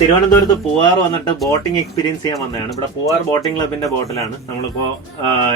തിരുവനന്തപുരത്ത് പൂവാർ വന്നിട്ട് boating experience ചെയ്യാൻ വന്നതാണ്. ഇവിടെ പൂവാർ ബോട്ടിംഗ് ക്ലബിന്റെ ബോട്ടിലാണ് നമ്മളിപ്പോ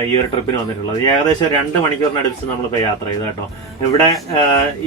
ഈ ഒരു ട്രിപ്പിന് വന്നിട്ടുള്ളത്. ഏകദേശം 2 മണിക്കൂറിനടുത്ത് നമ്മളിപ്പോ യാത്ര ചെയ്തു കേട്ടോ. ഇവിടെ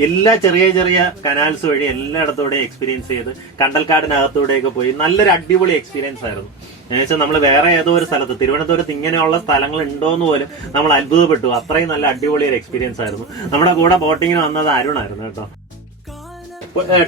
എല്ലാ ചെറിയ ചെറിയ കനാൽസ് വഴി എല്ലായിടത്തൂടെയും എക്സ്പീരിയൻസ് ചെയ്ത് കണ്ടൽക്കാടിനകത്തൂടെയൊക്കെ പോയി നല്ലൊരു അടിപൊളി എക്സ്പീരിയൻസ് ആയിരുന്നു. എന്നുവെച്ചാൽ നമ്മൾ വേറെ ഏതോ ഒരു സ്ഥലത്ത് തിരുവനന്തപുരത്ത് ഇങ്ങനെയുള്ള സ്ഥലങ്ങൾ ഉണ്ടോന്ന് പോലും നമ്മൾ അത്ഭുതപ്പെട്ടു. അത്രയും നല്ല അടിപൊളി ഒരു എക്സ്പീരിയൻസ് ആയിരുന്നു. നമ്മുടെ കൂടെ ബോട്ടിങ്ങിന് വന്നത് അരുണായിരുന്നു കേട്ടോ.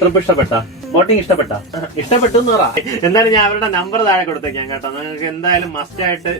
ട്രിപ്പ് ഇഷ്ടപ്പെട്ട? ബോട്ടിംഗ് ഇഷ്ടപ്പെട്ടു എന്ന് പറ. എന്തായാലും ഞാൻ അവരുടെ നമ്പർ താഴെ കൊടുത്തേക്കാം കേട്ടോ. നിങ്ങൾക്ക് എന്തായാലും മസ്റ്റ് ആയിട്ട്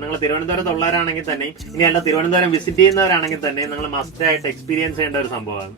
നിങ്ങൾ തിരുവനന്തപുരത്തുള്ളവരാണെങ്കിൽ തന്നെയും ഇനി അല്ല തിരുവനന്തപുരം വിസിറ്റ് ചെയ്യുന്നവരാണെങ്കിൽ തന്നെയും നിങ്ങൾ മസ്റ്റ് ആയിട്ട് എക്സ്പീരിയൻസ് ചെയ്യേണ്ട ഒരു സംഭവമാണ്.